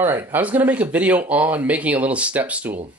Alright, I was going to make a video on making a little step stool.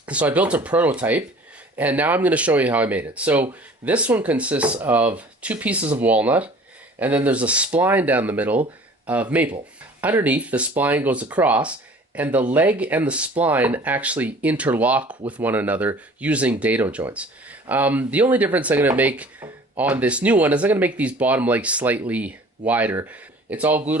So I built a prototype, and now I'm going to show you how I made it. So this one consists of 2 pieces of walnut, and then there's a spline down the middle of maple. Underneath, the spline goes across, and the leg and the spline actually interlock with one another using dado joints. The only difference I'm going to make on this new one is I'm going to make these bottom legs slightly wider. It's all glued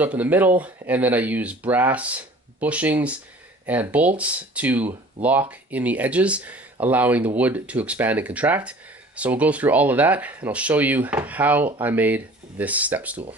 up in the middle, and then I use brass bushings and bolts to lock in the edges, allowing the wood to expand and contract. So we'll go through all of that, and I'll show you how I made this step stool.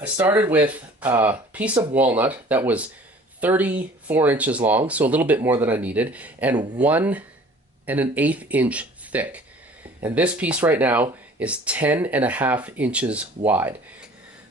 I started with a piece of walnut that was 34 inches long, so a little bit more than I needed, and 1 1/8 inch thick. And this piece right now is 10.5 inches wide.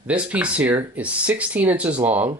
This piece here is 16 inches long,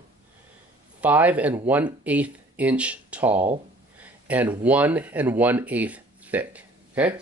5 1/8 inch tall, and 1 1/8 thick. Okay?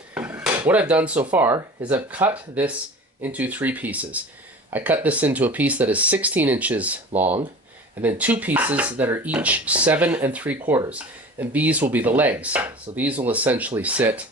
What I've done so far is I've cut this into 3 pieces. I cut this into a piece that is 16 inches long, and then 2 pieces that are each 7 3/4. And these will be the legs. So these will essentially sit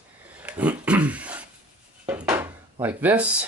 like this,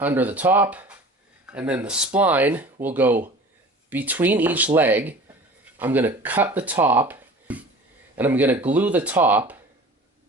under the top, and then the spline will go between each leg. I'm going to cut the top, and I'm going to glue the top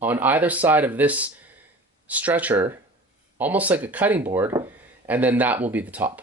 on either side of this stretcher, almost like a cutting board, and then that will be the top.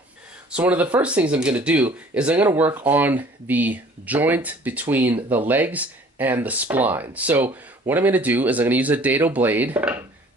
So one of the first things I'm going to do is I'm going to work on the joint between the legs and the spline. So what I'm going to do is I'm going to use a dado blade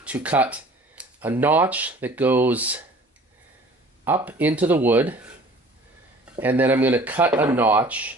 to cut a notch that goes up into the wood, and then I'm going to cut a notch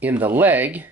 in the leg,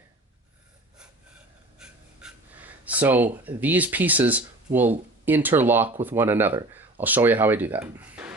so these pieces will interlock with one another. I'll show you how I do that.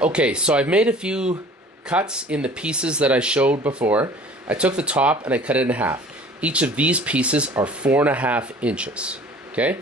Okay, so I've made a few cuts in the pieces that I showed before. I took the top and I cut it in half. Each of these pieces are 4.5 inches. Okay?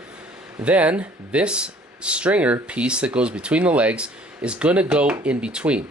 Then this stringer piece that goes between the legs is going to go in between.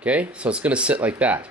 Okay? So it's going to sit like that.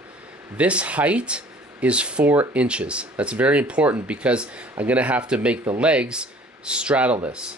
This height is 4 inches. That's very important because I'm going to have to make the legs straddle this.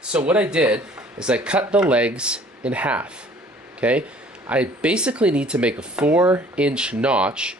So what I did is I cut the legs in half. Okay? I basically need to make a 4-inch notch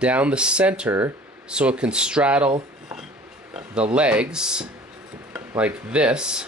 down the center so it can straddle the legs like this,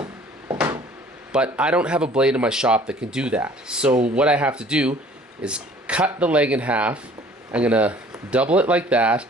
but I don't have a blade in my shop that can do that. So what I have to do is cut the leg in half. I'm gonna double it like that,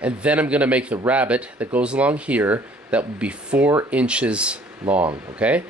and then I'm gonna make the rabbet that goes along here that will be 4 inches long. Okay?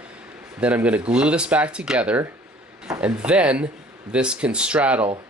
Then I'm gonna glue this back together, and then this can straddle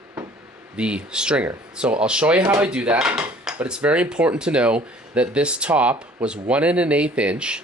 the stringer. So I'll show you how I do that, but it's very important to know that this top was 1 1/8 inch.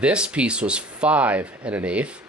This piece was 5 1/8.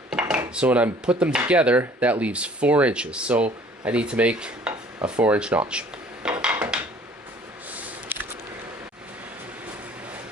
So when I put them together, that leaves 4 inches. So I need to make a 4-inch notch.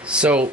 So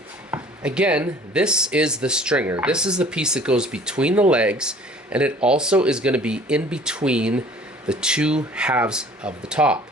again, this is the stringer. This is the piece that goes between the legs, and it also is going to be in between the 2 halves of the top.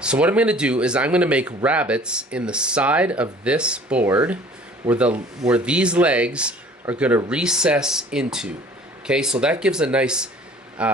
So what I'm going to do is I'm going to make rabbets in the side of this board where these legs are going to recess into. Okay, so that gives a nice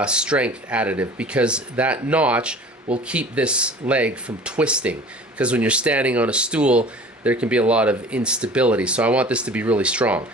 strength additive, because that notch will keep this leg from twisting, because when you're standing on a stool there can be a lot of instability. So I want this to be really strong.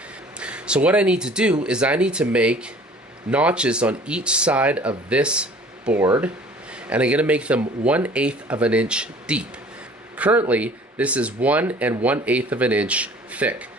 So what I need to do is I need to make notches on each side of this board, and I'm going to make them 1/8 inch deep. Currently this is 1 1/8 inch thick.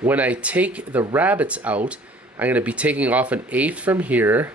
When I take the rabbets out, I'm going to be taking off 1/8 from here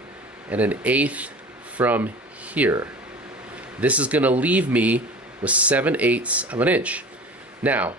and 1/8 from here. This is going to leave me with 7/8 inch. Now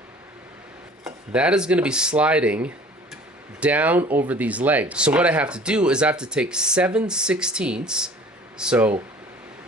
that is going to be sliding down over these legs. So what I have to do is I have to take 7/16, so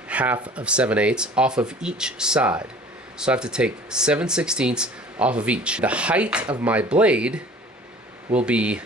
half of 7/8 off of each side. So I have to take 7/16 off of each. The height of my blade will be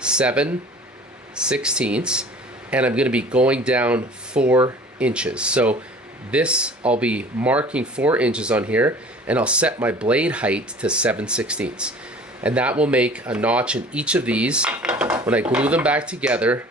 7/16, and I'm going to be going down 4 inches. So this, I'll be marking 4 inches on here, and I'll set my blade height to 7/16. And that will make a notch in each of these. When I glue them back together,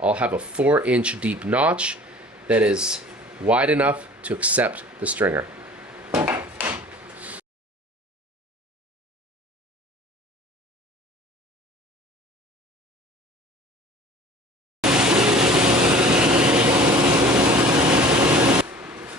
I'll have a 4-inch deep notch that is wide enough to accept the stringer.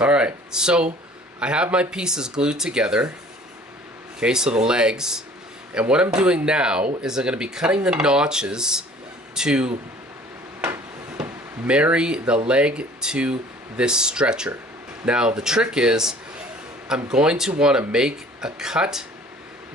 Alright, so I have my pieces glued together. Okay, so the legs. And what I'm doing now is I'm going to be cutting the notches to marry the leg to this stretcher. Now the trick is I'm going to want to make a cut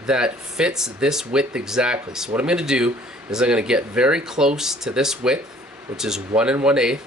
that fits this width exactly. So what I'm going to do is I'm going to get very close to this width, which is 1 1/8,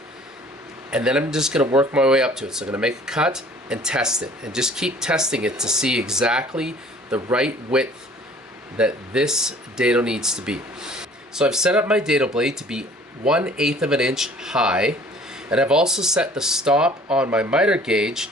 and then I'm just going to work my way up to it. So I'm going to make a cut and test it, and just keep testing it to see exactly the right width that this dado needs to be. So I've set up my dado blade to be 1/8 of an inch high, and I've also set the stop on my mitre gauge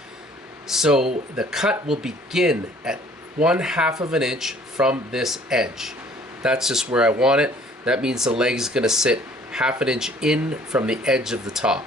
so the cut will begin at 1/2 of an inch from this edge. That's just where I want it. That means the leg is going to sit 1/2 an inch in from the edge of the top.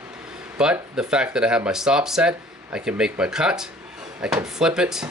But the fact that I have my stop set, I can make my cut, I can flip it,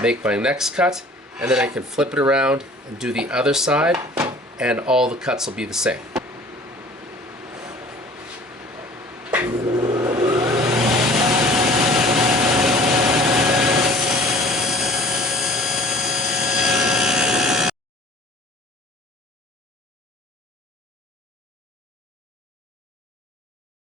make my next cut, and then I can flip it around and do the other side, and all the cuts will be the same.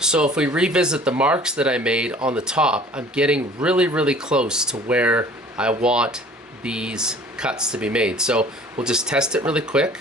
So if we revisit the marks that I made on the top, I'm getting really close to where I want these cuts to be made. So we'll just test it really quick.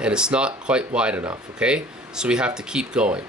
And it's not quite wide enough, okay? So we have to keep going.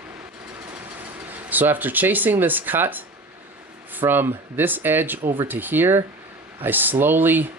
So after chasing this cut from this edge over to here, I slowly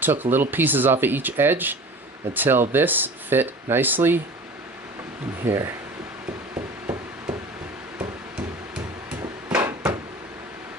took little pieces off of each edge until this fit nicely in here.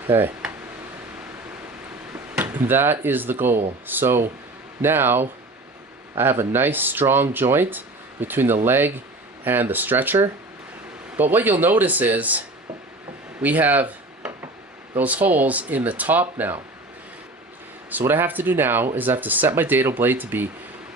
Okay. That is the goal. So now I have a nice strong joint between the leg and the stretcher. But what you'll notice is we have those holes in the top now. So what I have to do now is I have to set my dado blade to be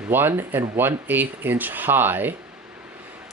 1 1/8 inch high,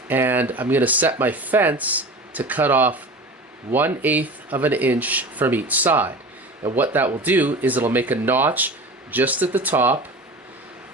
and I'm going to set my fence to cut off 1/8 of an inch from each side. And what that will do is it'll make a notch just at the top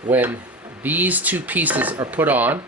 when these two pieces are put on,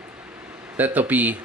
that there'll be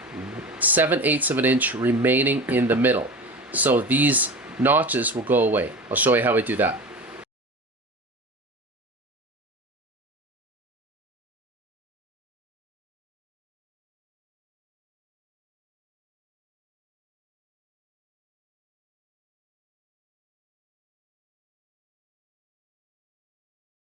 7/8 of an inch remaining in the middle. So these notches will go away. I'll show you how I do that.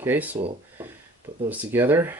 Okay, so we'll put those together.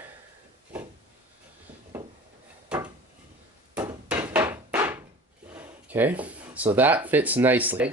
Okay, so that fits nicely.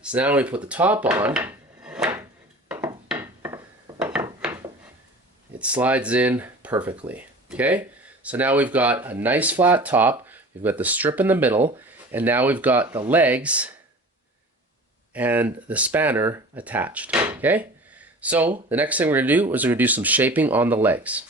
So now when we put the top on, it slides in perfectly. Okay, so now we've got a nice flat top, we've got the strip in the middle, and now we've got the legs and the spanner attached. Okay, so the next thing we're going to do is we're going to do some shaping on the legs.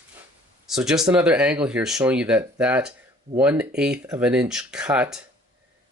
So just another angle here showing you that that 1/8 of an inch cut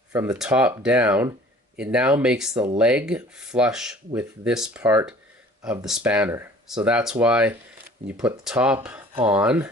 from the top down, it now makes the leg flush with this part of the spanner. So that's why when you put the top on,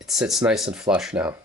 it sits nice and flush now.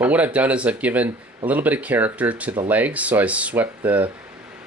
But what I've done is I've given a little bit of character to the legs. So I swept the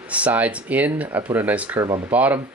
sides in. I put a nice curve on the bottom.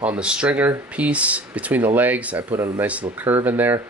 On the stringer piece between the legs, I put a nice little curve in there.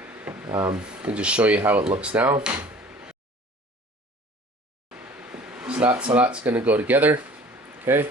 And just show you how it looks now. So that's going to go together. Okay.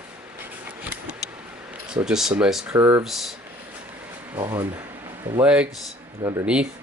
So just some nice curves on the legs and underneath.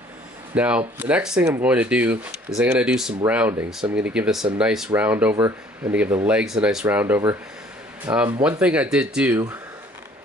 Now the next thing I'm going to do is I'm going to do some rounding. So I'm going to give this a nice round over. I'm going to give the legs a nice round over. One thing I did do,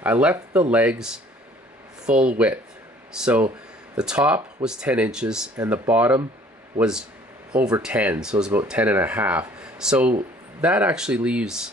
I left the legs full width. So the top was 10 inches and the bottom was over 10, so it was about 10 and a half. So that actually leaves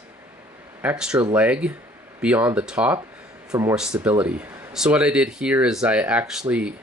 extra leg beyond the top for more stability. So what I did here is I actually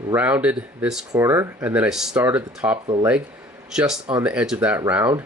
rounded this corner and then I started the top of the leg just on the edge of that round,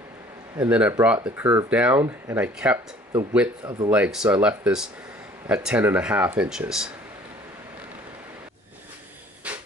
and then I brought the curve down and I kept the width of the leg, so I left this at 10 and a half inches.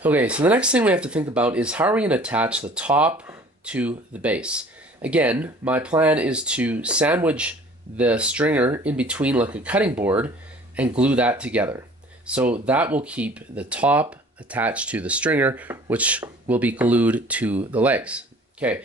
Okay, so the next thing we have to think about is how are we going to attach the top to the base. Again, my plan is to sandwich the stringer in between like a cutting board and glue that together. So that will keep the top attached to the stringer, which will be glued to the legs. Okay,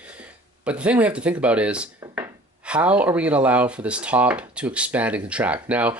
but the thing we have to think about is how are we going to allow for this top to expand and contract? Now,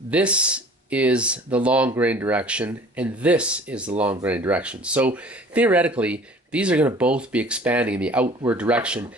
this is the long grain direction and this is the long grain direction. So theoretically, these are going to both be expanding in the outward direction,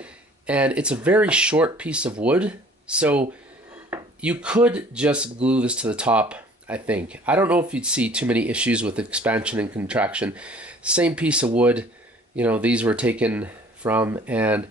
and it's a very short piece of wood, so you could just glue this to the top, I think. I don't know if you'd see too many issues with expansion and contraction. Same piece of wood, you know, these were taken from, and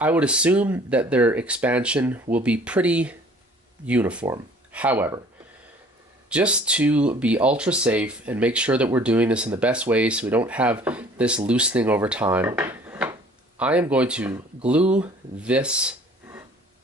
I would assume that their expansion will be pretty uniform. However, just to be ultra safe and make sure that we're doing this in the best way so we don't have this loosening over time, I am going to glue this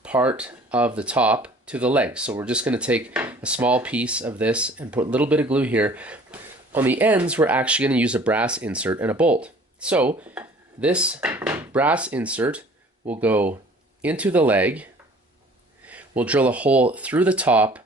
part of the top to the legs. So we're just going to take a small piece of this and put a little bit of glue here. On the ends, we're actually going to use a brass insert and a bolt. So this brass insert will go into the leg. We'll drill a hole through the top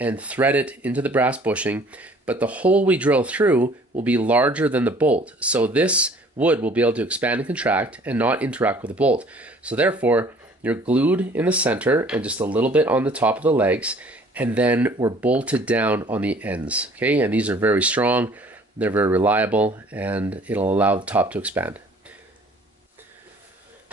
and thread it into the brass bushing, but the hole we drill through will be larger than the bolt. So this wood will be able to expand and contract and not interact with the bolt. So therefore, you're glued in the center and just a little bit on the top of the legs, and then we're bolted down on the ends. Okay, and these are very strong, they're very reliable, and it'll allow the top to expand.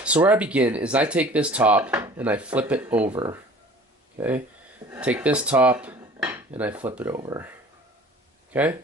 So where I begin is I take this top and I flip it over. Okay, take this top and I flip it over. Okay,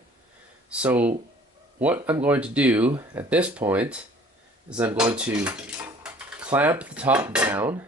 so what I'm going to do at this point is I'm going to clamp the top down.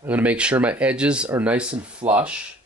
I'm going to make sure my edges are nice and flush.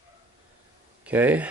Okay,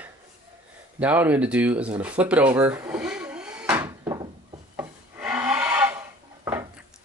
now what I'm going to do is I'm going to flip it over.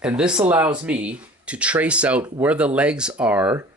And this allows me to trace out where the legs are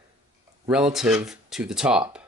relative to the top.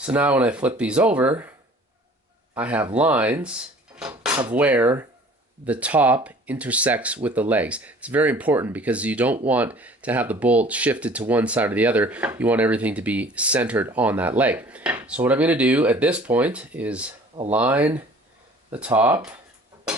So now when I flip these over, I have lines of where the top intersects with the legs. It's very important because you don't want to have the bolt shifted to one side or the other. You want everything to be centered on that leg. So what I'm going to do at this point is align the top. I'm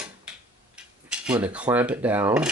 going to clamp it down.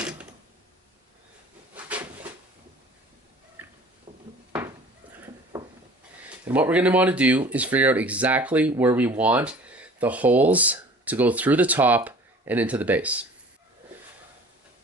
And what we're going to want to do is figure out exactly where we want the holes to go through the top and into the base.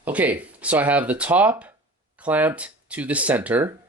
Okay, so I have the top clamped to the center,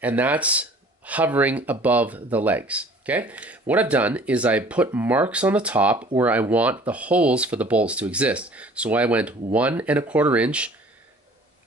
and that's hovering above the legs. Okay, what I've done is I put marks on the top where I want the holes for the bolts to exist. So I went 1 1/4 inch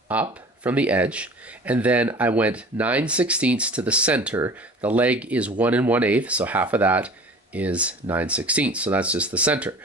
up from the edge, and then I went 9/16 to the center. The leg is 1 1/8, so half of that is 9/16. So that's just the center.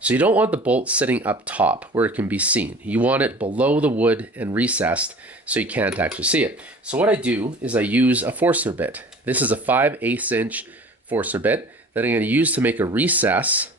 So you don't want the bolt sitting up top where it can be seen. You want it below the wood and recessed so you can't actually see it. So what I do is I use a Forstner bit. This is a 5/8 inch Forstner bit that I'm going to use to make a recess.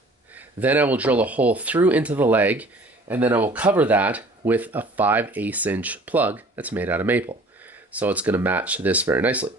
Then I will drill a hole through into the leg, and then I will cover that with a 5/8 inch plug that's made out of maple. So it's going to match this very nicely.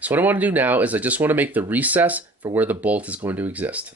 So what I want to do now is I just want to make the recess for where the bolt is going to exist.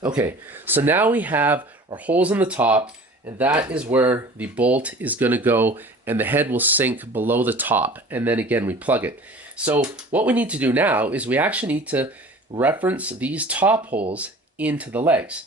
Okay, so now we have our holes in the top, and that is where the bolt is going to go, and the head will sink below the top, and then again we plug it. So what we need to do now is we actually need to reference these top holes into the legs.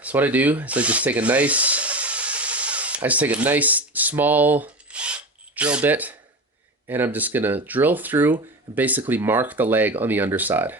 So what I do is I just take a nice small drill bit, and I'm just going to drill through and basically mark the leg on the underside.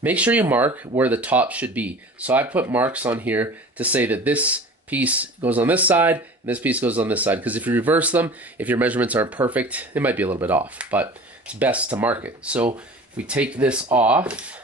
Make sure you mark where the top should be. So I put marks on here to say that this piece goes on this side and this piece goes on this side, because if you reverse them, if your measurements aren't perfect, it might be a little bit off, but it's best to mark it. So if we take this off,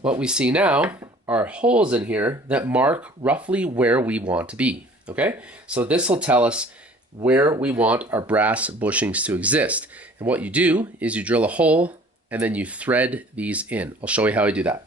what we see now are holes in here that mark roughly where we want to be, okay? So this will tell us where we want our brass bushings to exist. And what you do is you drill a hole and then you thread these in. I'll show you how I do that.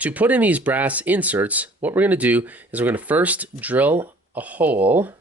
To put in these brass inserts, what we're going to do is we're going to first drill a hole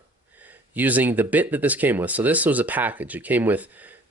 using the bit that this came with. So this was a package. It came with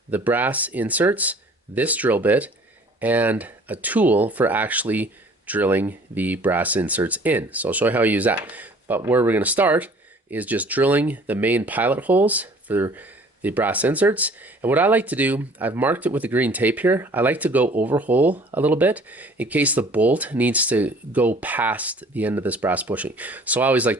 the brass inserts, this drill bit, and a tool for actually drilling the brass inserts in. So I'll show you how I use that. But where we're going to start is just drilling the main pilot holes for the brass inserts. And what I like to do, I've marked it with the green tape here. I like to go over hole a little bit in case the bolt needs to go past the end of this brass bushing. So I always like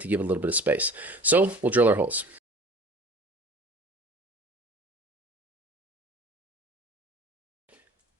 to give it a little bit of space. So we'll drill our holes.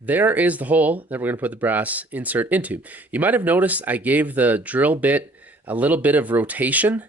There is the hole that we're going to put the brass insert into. You might have noticed I gave the drill bit a little bit of rotation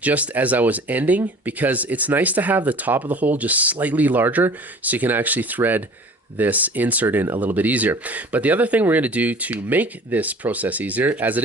just as I was ending, because it's nice to have the top of the hole just slightly larger so you can actually thread this insert in a little bit easier. But the other thing we're going to do to make this process easier, as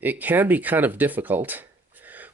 it can be kind of difficult,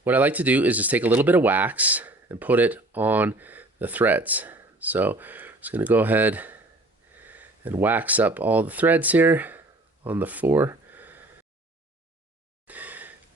what I like to do is just take a little bit of wax and put it on the threads. So I'm just going to go ahead and wax up all the threads here on the 4.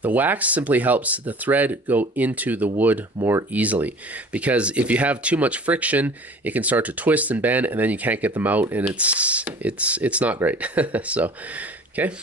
The wax simply helps the thread go into the wood more easily, because if you have too much friction, it can start to twist and bend, and then you can't get them out, and it's not great. So, okay.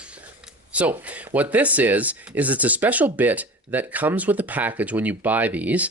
So what this is it's a special bit that comes with the package when you buy these.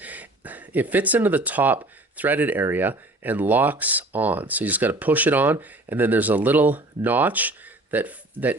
It fits into the top threaded area and locks on. So you just got to push it on, and then there's a little notch that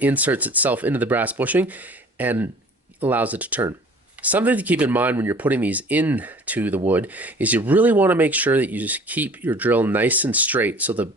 inserts itself into the brass bushing and allows it to turn. Something to keep in mind when you're putting these into the wood is you really want to make sure that you just keep your drill nice and straight so the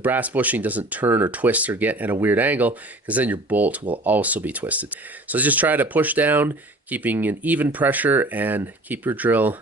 brass bushing doesn't turn or twist or get at a weird angle, because then your bolt will also be twisted. So just try to push down, keeping an even pressure, and keep your drill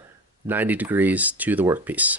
90 degrees to the workpiece.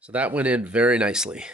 So that went in very nicely.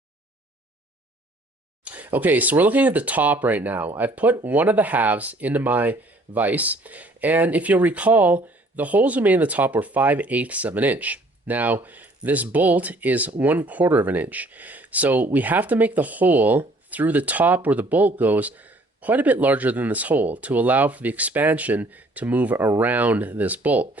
Okay, so we're looking at the top right now. I've put one of the halves into my vise, and if you'll recall, the holes we made in the top were 5/8 of an inch. Now, this bolt is 1/4 of an inch. So we have to make the hole through the top where the bolt goes quite a bit larger than this hole to allow for the expansion to move around this bolt.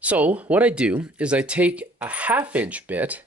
So what I do is I take a 1/2 inch bit,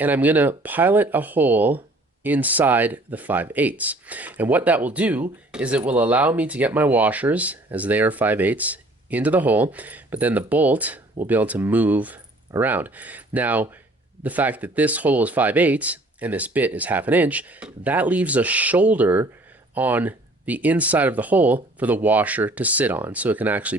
and I'm going to pilot a hole inside the 5/8. And what that will do is it will allow me to get my washers, as they are 5/8, into the hole, but then the bolt will be able to move around. Now, the fact that this hole is 5/8 and this bit is 1/2 inch, that leaves a shoulder on the inside of the hole for the washer to sit on, so it can actually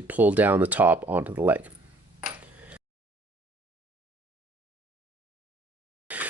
pull down the top onto the leg.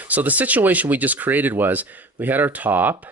So the situation we just created was, we had our top,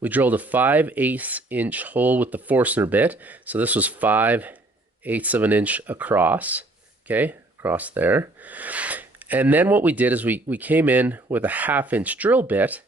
we drilled a 5/8 inch hole with the Forstner bit, so this was 5/8 of an inch across, okay, across there. And then what we did is we came in with a 1/2 inch drill bit,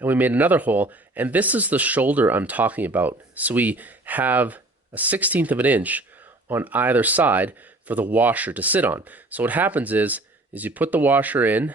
and we made another hole, and this is the shoulder I'm talking about. So we have a 1/16 of an inch on either side for the washer to sit on. So what happens is you put the washer in,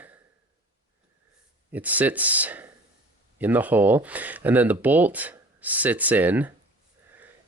it sits in the hole, and then the bolt sits in,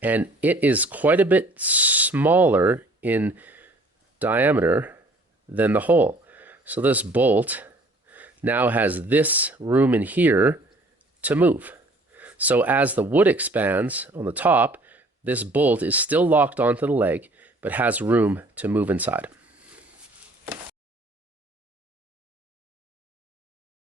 and it is quite a bit smaller in diameter than the hole. So this bolt now has this room in here to move. So as the wood expands on the top, this bolt is still locked onto the leg, but has room to move inside.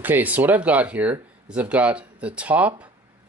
Okay, so what I've got here is I've got the top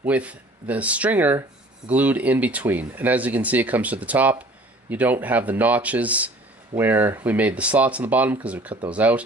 with the stringer glued in between. And as you can see, it comes to the top. You don't have the notches where we made the slots on the bottom because we cut those out.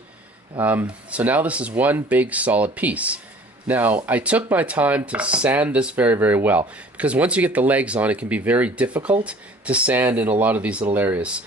So now this is one big solid piece. Now, I took my time to sand this very, very well, because once you get the legs on, it can be very difficult to sand in a lot of these little areas.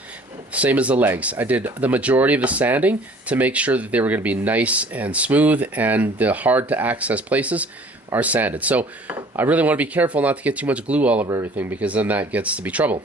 Same as the legs. I did the majority of the sanding to make sure that they were going to be nice and smooth, and the hard to access places are sanded. So I really want to be careful not to get too much glue all over everything, because then that gets to be trouble.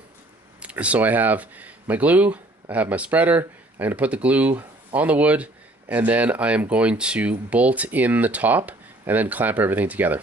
So I have my glue, I have my spreader, I'm going to put the glue on the wood, and then I am going to bolt in the top and then clamp everything together.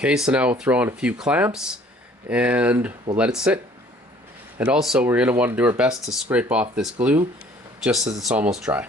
Okay, so now we'll throw on a few clamps and we'll let it sit. And also we're going to want to do our best to scrape off this glue just as it's almost dry.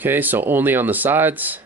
Okay, so only on the sides.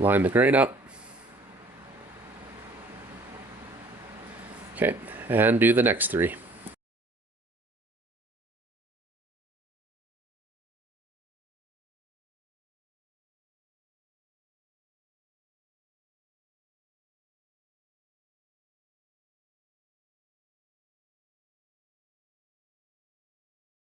Line the grain up. Okay, and do the next 3.